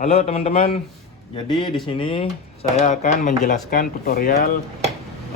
Halo teman-teman. Jadi di sini saya akan menjelaskan tutorial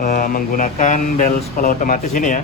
menggunakan bel sekolah otomatis ini ya.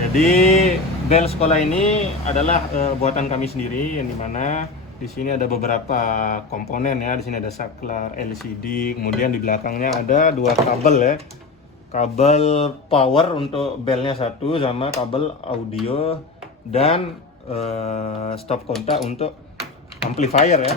Jadi bel sekolah ini adalah buatan kami sendiri, yang dimana di sini ada beberapa komponen ya. Di sini ada saklar LCD, kemudian di belakangnya ada dua kabel ya. Kabel power untuk belnya satu, sama kabel audio dan stop kontak untuk amplifier ya.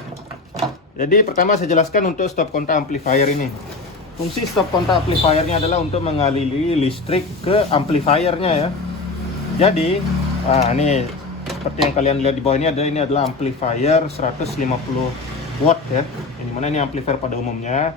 Jadi pertama saya jelaskan untuk stop kontak amplifier ini. Fungsi stop kontak amplifiernya adalah untuk mengaliri listrik ke amplifiernya ya. Jadi ini seperti yang kalian lihat di bawah ini adalah amplifier 150 watt ya. Ini mana ini amplifier pada umumnya.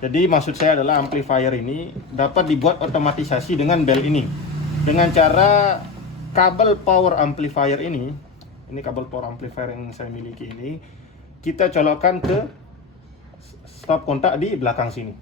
Jadi maksud saya adalah amplifier ini dapat dibuat otomatisasi dengan bel ini. Dengan cara kabel power amplifier ini kabel power amplifier yang saya miliki ini, kita colokkan ke stop kontak di belakang sini.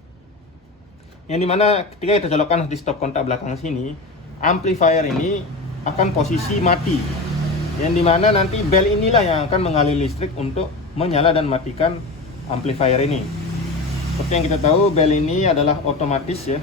Yang dimana ketika kita colokkan di stop kontak belakang sini, amplifier ini akan posisi mati. Yang dimana nanti bel inilah yang akan mengaliri listrik untuk menyala dan matikan amplifier ini. Seperti yang kita tahu, bel ini adalah otomatis ya.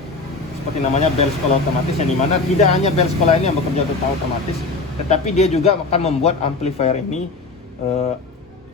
Seperti namanya bel sekolah otomatis, yang dimana tidak hanya bel sekolah ini yang bekerja total otomatis, tetapi dia juga akan membuat amplifier ini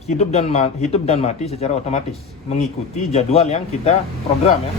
hidup dan mati secara otomatis, mengikuti jadwal yang kita program ya.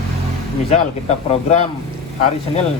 Misal kita program hari Senin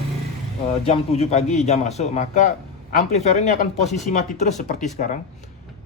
jam 7 pagi jam masuk, maka amplifier ini akan posisi mati terus seperti sekarang.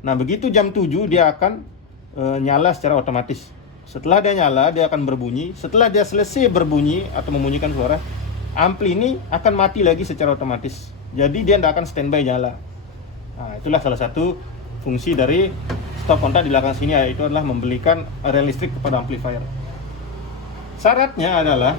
Nah begitu jam 7 dia akan nyala secara otomatis. Setelah dia nyala, dia akan berbunyi. Setelah dia selesai berbunyi atau membunyikan suara, ampli ini akan mati lagi secara otomatis. Jadi dia tidak akan standby nyala. Nah, itulah salah satu fungsi dari stop kontak di belakang sini, yaitu adalah memberikan aliran listrik kepada amplifier. Syaratnya adalah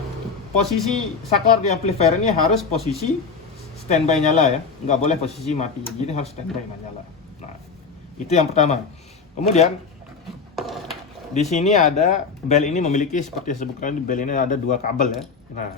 posisi saklar di amplifier ini harus posisi standby nyala ya, nggak boleh posisi mati. Jadi harus standby nyala. Nah, itu yang pertama. Kemudian di sini ada bel ini memiliki, seperti disebutkan di bel ini ada dua kabel ya. Nah,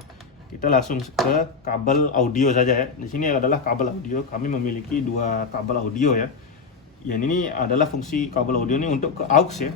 kita langsung ke kabel audio saja ya. Di sini adalah kabel audio. Kami memiliki dua kabel audio ya. Yang ini adalah fungsi kabel audio ini untuk ke aux ya.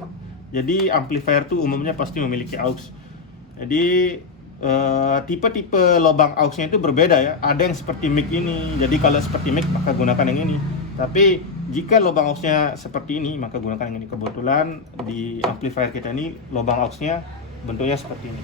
Jadi amplifier itu umumnya pasti memiliki aux. Jadi tipe-tipe lubang aux-nya itu berbeda ya. Ada yang seperti mic ini. Jadi kalau seperti mic maka gunakan yang ini. Tapi jika lubang aux-nya seperti ini maka gunakan yang ini. Kebetulan di amplifier kita ini lubang aux-nya bentuknya seperti ini.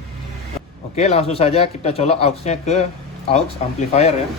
Oke, langsung saja kita colok aux-nya ke aux amplifier ya.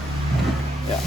Ya,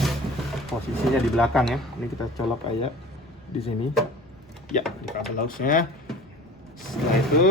posisinya di belakang ya. Ini kita colok aja di sini. Ya, di kabel aux-nya. Setelah itu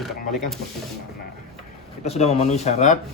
kita kembalikan seperti ini. Nah, kita sudah memenuhi syarat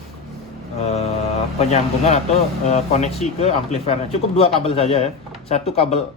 penyambungan atau koneksi ke amplifiernya. Cukup dua kabel saja ya. Satu kabel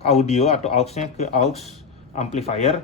audio atau aux-nya ke aux amplifier.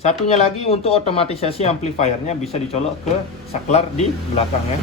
Satunya lagi untuk otomatisasi amplifiernya bisa dicolok ke saklar di belakangnya,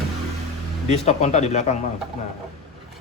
di stop kontak di belakang, maaf. Nah,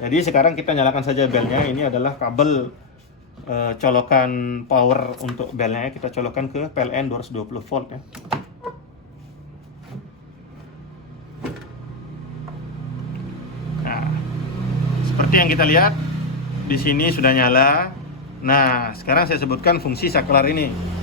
jadi sekarang kita nyalakan saja belnya. Ini adalah kabel colokan power untuk belnya. Kita colokkan ke PLN 220 volt ya. Nah, seperti yang kita lihat di sini sudah nyala. Nah, sekarang saya sebutkan fungsi saklar ini.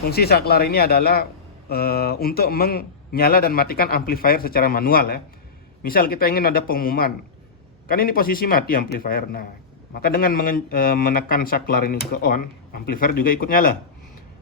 Fungsi saklar ini adalah untuk menyala dan matikan amplifier secara manual ya. Misal kita ingin ada pengumuman, kan ini posisi mati amplifier. Nah, maka dengan menekan saklar ini ke on, amplifier juga ikut nyala.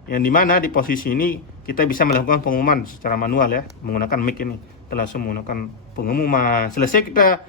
Yang dimana di posisi ini kita bisa melakukan pengumuman secara manual ya, menggunakan mic ini. Kita langsung menggunakan pengumuman. Selesai kita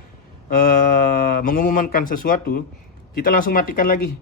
mengumumkan sesuatu, kita langsung matikan lagi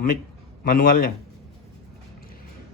mic manualnya.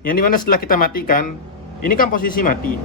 Yang dimana setelah kita matikan, ini kan posisi mati.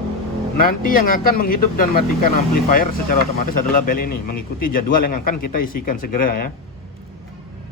Nanti yang akan menghidup dan matikan amplifier secara otomatis adalah bel ini, mengikuti jadwal yang akan kita isikan segera ya.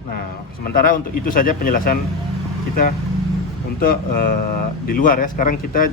Nah, sementara untuk itu saja penjelasan kita untuk di luar ya. Sekarang kita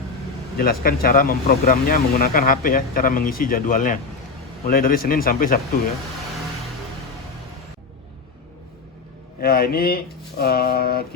jelaskan cara memprogramnya menggunakan HP ya, cara mengisi jadwalnya. Mulai dari Senin sampai Sabtu ya. Ya, ini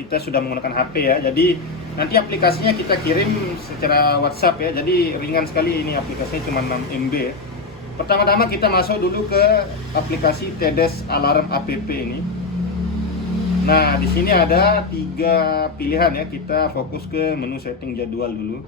kita sudah menggunakan HP ya. Jadi nanti aplikasinya kita kirim secara WhatsApp ya. Jadi ringan sekali ini, aplikasinya cuma 6 MB ya. Pertama-tama kita masuk dulu ke aplikasi TDS Alarm app ini. Nah, di sini ada 3 pilihan ya. Kita fokus ke menu setting jadwal dulu.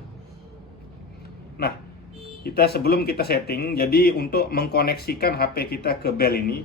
Nah, sebelum kita setting, jadi untuk mengkoneksikan HP kita ke bel ini,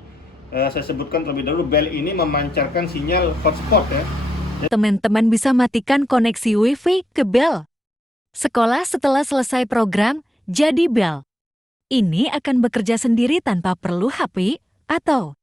saya sebutkan terlebih dahulu, bel ini memancarkan sinyal hotspot ya. Teman-teman bisa matikan koneksi WiFi ke bel. Sekolah setelah selesai program, jadi bel. Ini akan bekerja sendiri tanpa perlu HP atau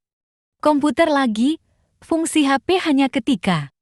komputer lagi. Fungsi HP hanya ketika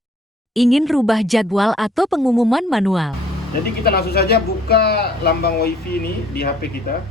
ingin rubah jadwal atau pengumuman manual. Jadi kita langsung saja buka lambang WiFi ini di HP kita.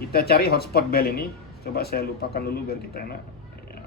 Kita cari hotspot bel ini. Coba saya lupakan dulu biar kita enak. Ya.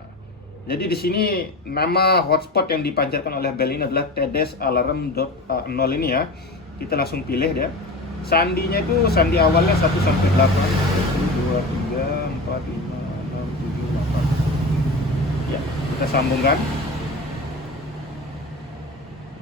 Jadi di sini nama hotspot yang dipancarkan oleh bel ini adalah TDS Alarm 0 ini ya. Kita langsung pilih dia. Sandinya itu sandi awalnya 1 sampai 8. 1 2 3 4 5 6 7 8. Ya, kita sambungkan.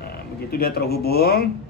Nah, begitu dia terhubung.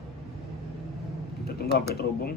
Kita tunggu sampai terhubung.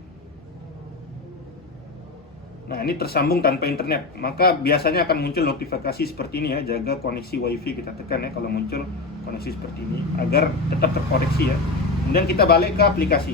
Nah, ini tersambung tanpa internet. Maka biasanya akan muncul notifikasi seperti ini ya. Jaga koneksi WiFi, kita tekan ya kalau muncul koneksi seperti ini agar tetap terkoneksi ya. Kemudian kita balik ke aplikasi.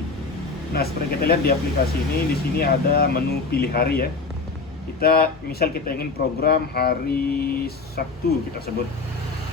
Nah, seperti kita lihat di aplikasi ini, di sini ada menu pilih hari ya. Misal kita ingin program hari Sabtu kita sebut.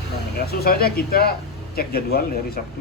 Nah, langsung saja kita cek jadwal dari hari Sabtu.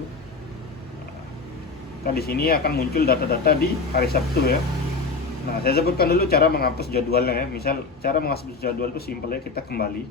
Nah, di sini akan muncul data-data di hari Sabtu ya. Nah, saya sebutkan dulu cara menghapus jadwalnya ya. Misal cara menghapus jadwal itu simpel ya, kita kembali.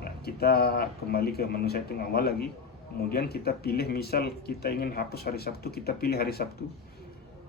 Nah, kita kembali ke menu setting awal lagi. Kemudian kita pilih, misal kita ingin hapus hari Sabtu, kita pilih hari Sabtu.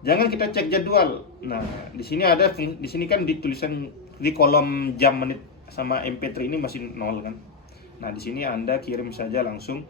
Jangan kita cek jadwal. Nah, di sini kan ditulisan di kolom jam, menit sama MP3 ini masih 0 kan. Nah, di sini Anda kirim saja langsung,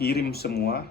kirim semua,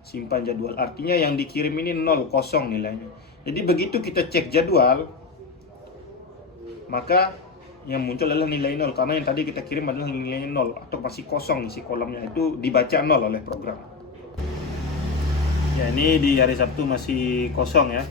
simpan jadwal. Artinya yang dikirim ini 0, kosong nilainya. Jadi begitu kita cek jadwal, maka yang muncul adalah nilai 0, karena yang tadi kita kirim adalah nilai 0 atau masih kosong isi kolomnya, itu dibaca 0 oleh program. Ya, ini di hari Sabtu masih kosong ya.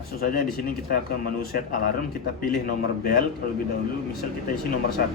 Langsung saja di sini kita ke menu set alarm, kita pilih nomor bel terlebih dahulu. Misal kita isi nomor 1.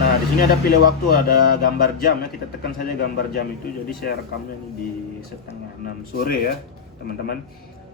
Nah, di sini ada pilih waktu, ada gambar jam ya. Kita tekan saja gambar jam itu. Jadi saya rekamnya ini di setengah 6 sore ya, teman-teman.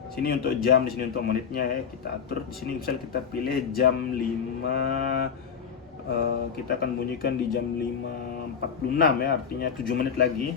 Sini untuk jam, di sini untuk menitnya ya. Kita atur di sini, misal kita pilih jam 5, kita akan bunyikan di jam 5.46 ya, artinya 7 menit lagi.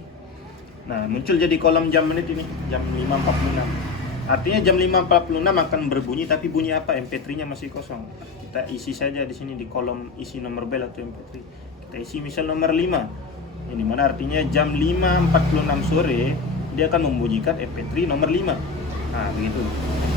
Nah, muncul jadi kolom jam menit ini, jam 5.46. Artinya jam 5.46 akan berbunyi, tapi bunyi apa? MP3-nya masih kosong. Kita isi saja di sini di kolom isi nomor bel atau MP3. Kita isi misal nomor 5. Ini mana artinya jam 5.46 sore dia akan membunyikan MP3 nomor 5. Nah, begitu.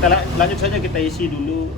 Kita lanjut saja, kita isi dulu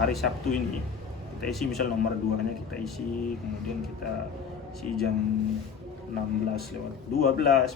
hari Sabtu ini. Kita isi misal nomor 2-nya kita isi, kemudian kita isi jam 16:12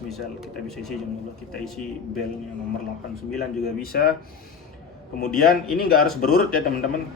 misal, kita bisa isi jam 12, kita isi belnya nomor 89 juga bisa. Kemudian ini nggak harus berurut ya teman-teman,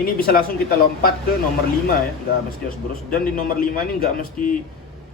ini bisa langsung kita lompat ke nomor 5 ya, nggak mesti harus berurut. Dan di nomor 5 ini nggak mesti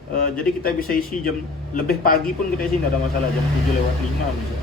jadi kita bisa isi jam lebih pagi pun kita isi, nggak ada masalah. Jam 7:05 misal,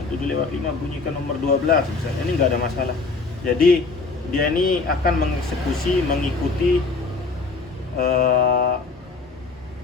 jam 7:05 bunyikan nomor 12 misalnya, ini nggak ada masalah. Jadi dia ini akan mengikuti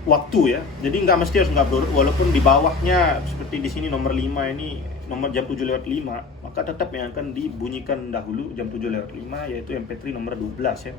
waktu ya. Jadi nggak mesti harus nggak berurut, walaupun di bawahnya seperti di sini nomor 5 ini nomor jam 7:05, maka tetap yang akan dibunyikan dahulu jam 7:05 yaitu MP3 nomor 12 ya.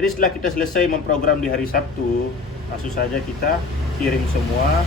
Jadi setelah kita selesai memprogram di hari Sabtu, langsung saja kita kirim semua.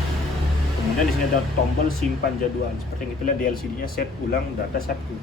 Kemudian di sini ada tombol simpan jadwal. Seperti yang kita lihat di LCD-nya, set ulang data Sabtu.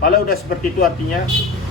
Kalau udah seperti itu artinya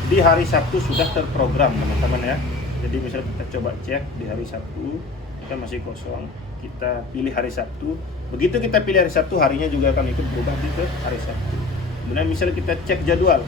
di hari Sabtu sudah terprogram teman-teman ya. Jadi misalnya kita coba cek di hari Sabtu, kita masih kosong, kita pilih hari Sabtu. Begitu kita pilih hari Sabtu, harinya juga akan ikut berubah ke hari Sabtu. Kemudian misalnya kita cek jadwal,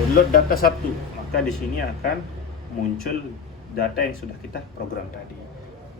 download data Sabtu, maka di sini akan muncul data yang sudah kita program tadi.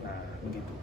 Nah, begitu.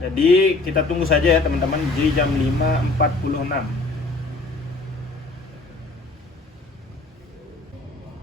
Jadi kita tunggu saja ya teman-teman di jam 5.46.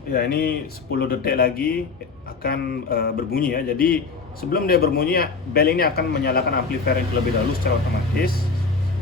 Ya, ini 10 detik lagi akan berbunyi ya. Jadi sebelum dia berbunyi, bel ini akan menyalakan amplifier yang terlebih dahulu secara otomatis.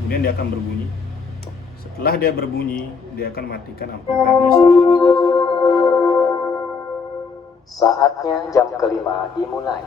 Kemudian dia akan berbunyi. Setelah dia berbunyi, dia akan matikan amplifiernya. Saatnya jam kelima dimulai.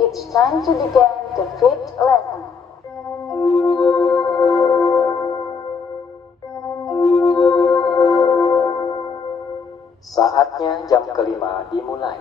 It's time to begin the fifth lesson. Saatnya jam kelima dimulai.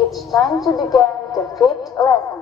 It's time to begin the fifth lesson.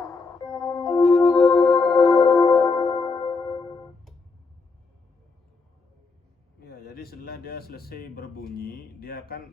Ya, jadi setelah dia selesai berbunyi,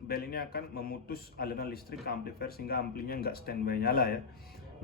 bel ini akan memutus aliran listrik ke amplifier sehingga amplinya nggak standby nyala ya.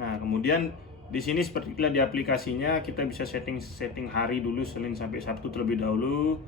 Nah, kemudian di sini seperti itulah di aplikasinya kita bisa setting hari dulu, Senin sampai Sabtu terlebih dahulu.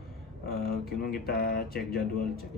Kemudian kita cek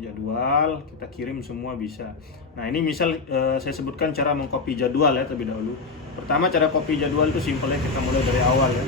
jadwal, kita kirim semua bisa. Nah, ini misal saya sebutkan cara mengcopy jadwal ya terlebih dahulu. Pertama, cara copy jadwal itu simpelnya kita mulai dari awal ya.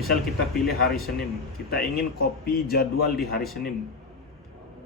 Misal kita pilih hari Senin, kita ingin copy jadwal di hari Senin.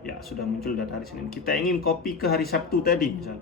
Ya, sudah muncul data hari Senin. Kita ingin copy ke hari Sabtu tadi misal.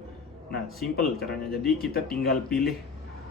Nah, simple caranya. Jadi kita tinggal pilih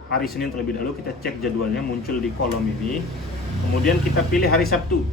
hari Senin terlebih dahulu, kita cek jadwalnya muncul di kolom ini. Kemudian kita pilih hari Sabtu.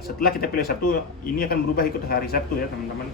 Setelah kita pilih Sabtu, ini akan berubah ikut hari Sabtu ya teman-teman.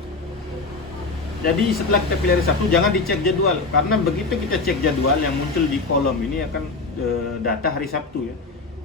Jadi setelah kita pilih hari Sabtu, jangan dicek jadwal, karena begitu kita cek jadwal yang muncul di kolom ini akan data hari Sabtu ya.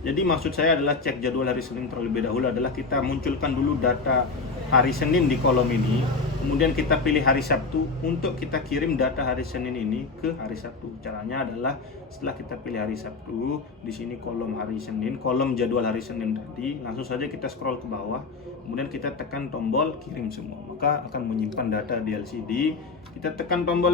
Jadi maksud saya adalah cek jadwal hari Senin terlebih dahulu adalah kita munculkan dulu data hari Senin di kolom ini, kemudian kita pilih hari Sabtu untuk kita kirim data hari Senin ini ke hari Sabtu. Caranya adalah setelah kita pilih hari Sabtu, di sini kolom hari Senin, kolom jadwal hari Senin tadi, langsung saja kita scroll ke bawah, kemudian kita tekan tombol kirim semua, maka akan menyimpan data di LCD. Kita tekan tombol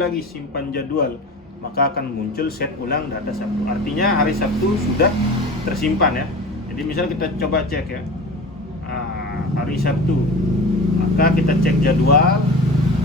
lagi simpan jadwal, maka akan muncul set ulang data Sabtu. Artinya hari Sabtu sudah tersimpan ya. Jadi misal kita coba cek ya, hari Sabtu, maka kita cek jadwal,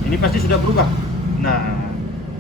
ini pasti sudah berubah. Nah,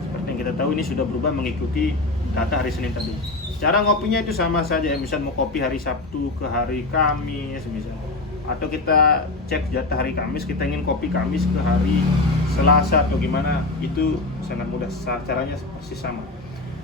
seperti yang kita tahu ini sudah berubah mengikuti data hari Senin tadi. Cara ngopinya itu sama saja ya, misal mau copy hari Sabtu ke hari Kamis misal, atau kita cek data hari Kamis, kita ingin copy Kamis ke hari Selasa atau gimana, itu sangat mudah, caranya pasti sama.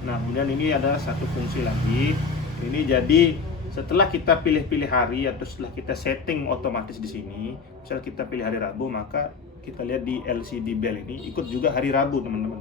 Nah, kemudian ini ada satu fungsi lagi. Ini jadi setelah kita pilih-pilih hari atau setelah kita setting otomatis di sini, misal kita pilih hari Rabu, maka kita lihat di LCD bell ini ikut juga hari Rabu teman-teman.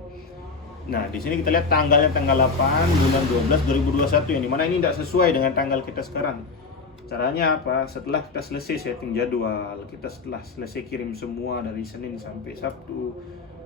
Nah, di sini kita lihat tanggalnya tanggal 8 bulan 12 2021 yang dimana ini tidak sesuai dengan tanggal kita sekarang. Caranya apa? Setelah kita selesai setting jadwal, kita setelah selesai kirim semua dari Senin sampai Sabtu,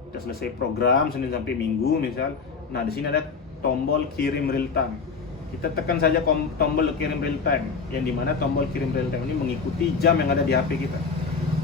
kita selesai program Senin sampai Minggu misal. Nah, di sini ada tombol kirim real time. Kita tekan saja tombol kirim real time, yang dimana tombol kirim real time ini mengikuti jam yang ada di HP kita.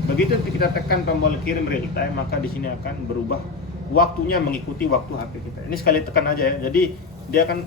Begitu kita tekan tombol kirim real time, maka di sini akan berubah waktunya mengikuti waktu HP kita. Ini sekali tekan aja ya, jadi dia akan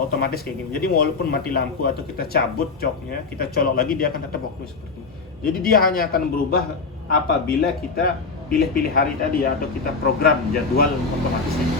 otomatis kayak gini. Jadi walaupun mati lampu atau kita cabut coknya, kita colok lagi, dia akan tetap waktu seperti ini. Jadi dia hanya akan berubah apabila kita pilih-pilih hari tadi ya, atau kita program jadwal otomatis ini.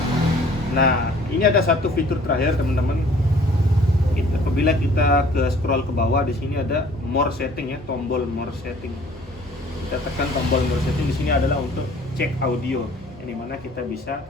Nah, ini ada satu fitur terakhir teman-teman. Apabila kita ke scroll ke bawah, di sini ada more setting ya, tombol more setting. Kita tekan tombol more setting, di sini adalah untuk cek audio, yang dimana kita bisa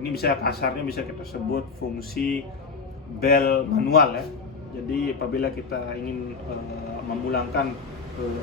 ini bisa kasarnya bisa kita sebut fungsi bel manual ya. Jadi apabila kita ingin memulangkan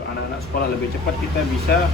anak-anak sekolah lebih cepat, kita bisa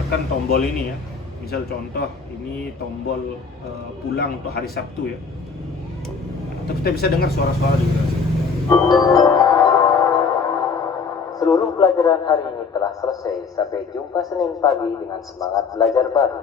tekan tombol ini ya. Misal contoh ini tombol pulang untuk hari Sabtu ya. Atau kita bisa dengar suara-suara juga. Seluruh pelajaran hari ini telah selesai. Sampai jumpa Senin pagi dengan semangat belajar baru.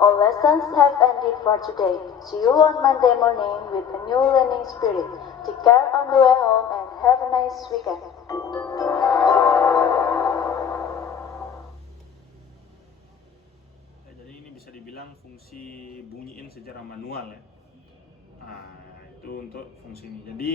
All lessons have ended for today. See you on Monday morning with a new learning spirit. Take care on the way home and have a nice weekend. Jadi ini bisa dibilang fungsi bunyiin secara manual ya. Nah, itu untuk fungsi ini. Jadi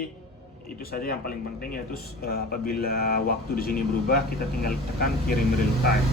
itu saja yang paling penting, yaitu apabila waktu di sini berubah, kita tinggal tekan kirim real time.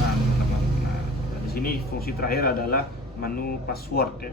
Nah, teman-teman. Nah, di sini fungsi terakhir adalah menu password ya.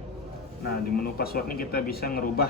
Nah, di menu password ini kita bisa merubah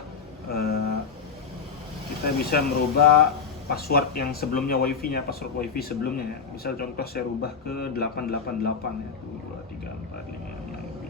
password yang sebelumnya wifi-nya, password wifi sebelumnya ya. Misal contoh saya rubah ke 888 ya. 1 2 3 4 5 6 7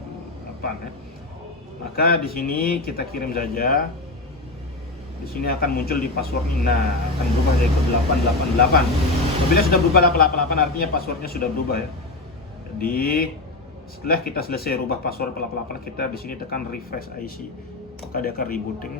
8 ya. Maka di sini kita kirim saja. Di sini akan muncul di password ini. Nah, akan berubah jadi ke 888. Apabila sudah berubah 888 artinya passwordnya sudah berubah ya. Jadi setelah kita selesai rubah password 888, kita di sini tekan refresh IC, maka dia akan rebooting.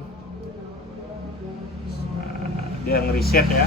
Nah, dia ngereset ya.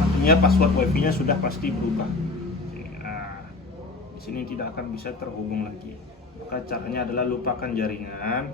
Artinya password wifi-nya sudah pasti berubah. Nah, di sini tidak akan bisa terhubung lagi. Maka caranya adalah lupakan jaringan,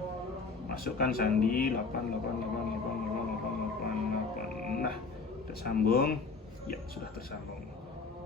masukkan sandi 8888888. Nah, tersambung. Ya, sudah tersambung.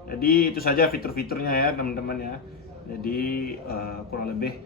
Jadi itu saja fitur-fiturnya ya teman-teman ya. Jadi kurang lebih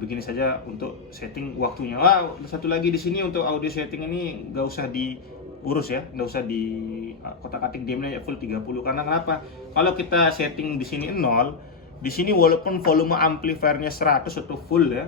begini saja untuk setting waktunya. Satu lagi di sini untuk audio setting ini nggak usah diurus ya, nggak usah di kotak-atik diamnya ya full 30. Karena kenapa? Kalau kita setting di sini 0, di sini walaupun volume amplifiernya 100 atau full ya,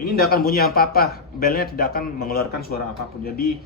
ini tidak akan bunyi apa-apa, belnya tidak akan mengeluarkan suara apapun. Jadi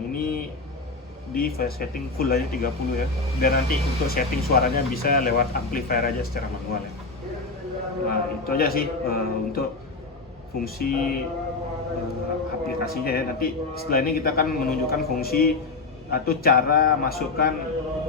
ini di setting full aja 30 ya, biar nanti untuk setting suaranya bisa lewat amplifier aja secara manual ya. Nah itu aja sih untuk fungsi aplikasinya ya. Nanti setelah ini kita akan menunjukkan fungsi atau cara masukkan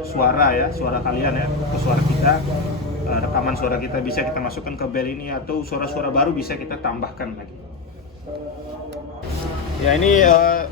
suara ya, suara kalian ya, atau suara kita, rekaman suara kita bisa kita masukkan ke bel ini, atau suara-suara baru bisa kita tambahkan lagi. Ya ini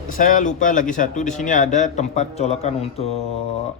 saya lupa lagi satu, di sini ada tempat colokan untuk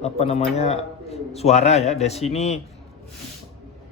apa namanya suara ya. Di sini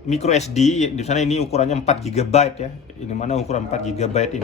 micro SD, di sana ini ukurannya 4 GB ya. Ini mana ukuran 4 GB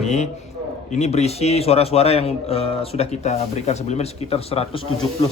ini berisi suara-suara yang sudah kita berikan sebelumnya, sekitar 170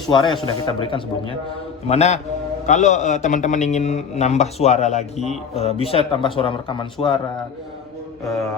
suara yang sudah kita berikan sebelumnya. Dimana kalau teman-teman ingin nambah suara lagi, bisa tambah suara rekaman suara,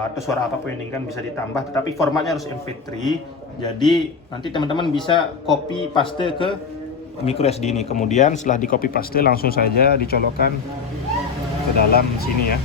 atau suara apapun yang diinginkan bisa ditambah, tetapi formatnya harus MP3. Jadi nanti teman-teman bisa copy paste ke micro SD ini. Kemudian setelah di copy paste langsung saja dicolokkan ke dalam sini ya.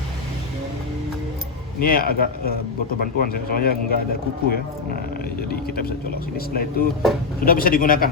Ini agak butuh bantuan soalnya nggak ada kuku ya. Nah, jadi kita bisa colok sini. Setelah itu sudah bisa digunakan.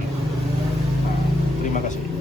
Terima kasih.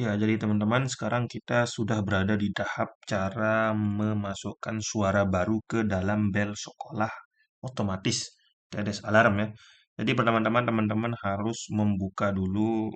Ya, jadi teman-teman, sekarang kita sudah berada di tahap cara memasukkan suara baru ke dalam bel sekolah otomatis TDS alarm ya. Jadi pertama-tama teman-teman harus membuka dulu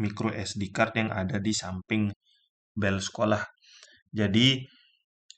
micro SD card yang ada di samping bel sekolah. Jadi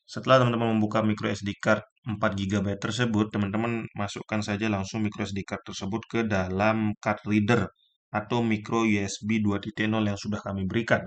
setelah teman-teman membuka micro SD card 4 GB tersebut, teman-teman masukkan saja langsung micro SD card tersebut ke dalam card reader atau micro USB 2.0 yang sudah kami berikan.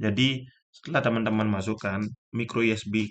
Jadi setelah teman-teman masukkan micro USB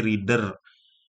reader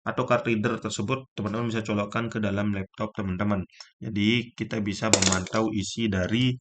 atau card reader tersebut, teman-teman bisa colokkan ke dalam laptop teman-teman. Jadi kita bisa memantau isi dari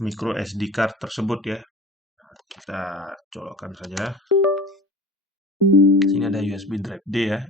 micro SD card tersebut ya. Kita colokkan saja. Sini ada USB drive D ya.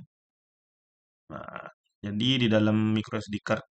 Nah, jadi di dalam micro SD card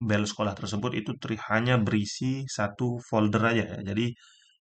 bel sekolah tersebut itu hanya berisi satu folder aja ya. Jadi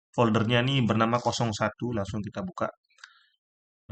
foldernya ini bernama 01, langsung kita buka.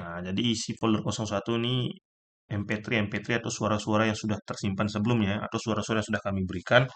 Nah, jadi isi folder 01 ini MP3 atau suara-suara yang sudah tersimpan sebelumnya atau suara-suara yang sudah kami berikan.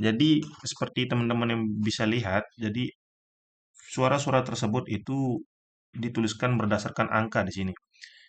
Jadi seperti teman-teman yang bisa lihat, jadi suara-suara tersebut itu dituliskan berdasarkan angka di sini.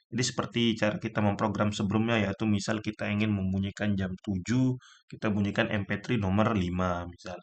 Jadi seperti cara kita memprogram sebelumnya, yaitu misal kita ingin membunyikan jam 7, kita bunyikan MP3 nomor 5 misal.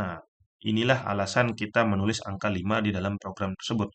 Nah, inilah alasan kita menulis angka 5 di dalam program tersebut.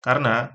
Karena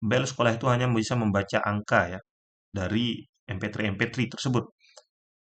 bel sekolah itu hanya bisa membaca angka ya dari MP3 tersebut.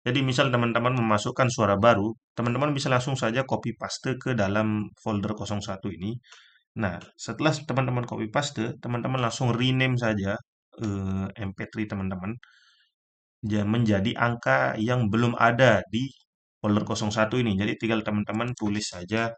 Jadi misal teman-teman memasukkan suara baru, teman-teman bisa langsung saja copy paste ke dalam folder 01 ini. Nah, setelah teman-teman copy paste, teman-teman langsung rename saja MP3 teman-teman menjadi angka yang belum ada di folder 01 ini. Jadi tinggal teman-teman tulis saja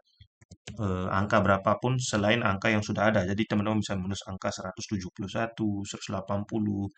angka berapapun selain angka yang sudah ada. Jadi teman-teman bisa menulis angka 171, 180,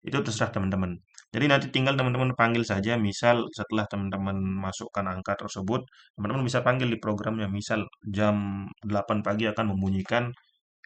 itu terserah teman-teman. Jadi nanti tinggal teman-teman panggil saja, misal setelah teman-teman masukkan angka tersebut, teman-teman bisa panggil di programnya, misal jam 8 pagi akan membunyikan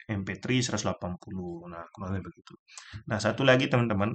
MP3 180. Nah, kurang lebih begitu. Nah, satu lagi teman-teman,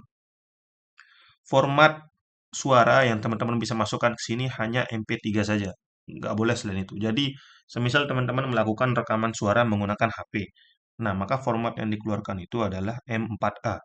format suara yang teman-teman bisa masukkan ke sini hanya MP3 saja. Nggak boleh selain itu. Jadi, semisal teman-teman melakukan rekaman suara menggunakan HP, Nah, maka format yang dikeluarkan itu adalah M4A.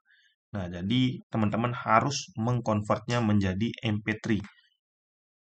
Nah, jadi teman-teman harus mengkonvertnya menjadi MP3.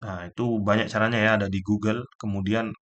Nah, itu banyak caranya ya, ada di Google. Kemudian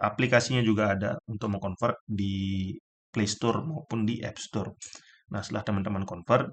aplikasinya juga ada untuk mengkonvert di Play Store maupun di App Store. Nah, setelah teman-teman convert,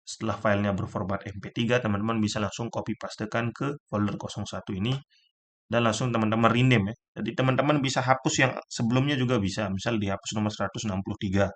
setelah filenya berformat MP3, teman-teman bisa langsung copy pastekan ke folder 01 ini dan langsung teman-teman rename ya. Jadi teman-teman bisa hapus yang sebelumnya juga bisa, misal dihapus nomor 163.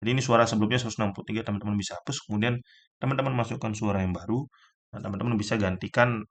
Jadi ini suara sebelumnya 163 teman-teman bisa hapus, kemudian teman-teman masukkan suara yang baru. Nah, teman-teman bisa gantikan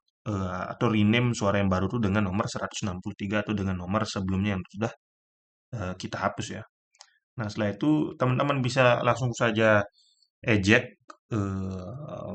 atau rename suara yang baru itu dengan nomor 163 atau dengan nomor sebelumnya yang sudah kita hapus ya. Nah, setelah itu teman-teman bisa langsung saja eject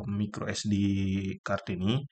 micro SD card ini.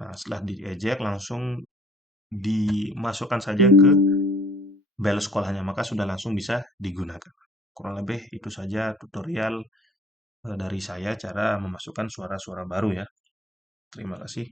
Nah, setelah di eject langsung dimasukkan saja ke bel sekolahnya, maka sudah langsung bisa digunakan. Kurang lebih itu saja tutorial dari saya cara memasukkan suara-suara baru ya. Terima kasih.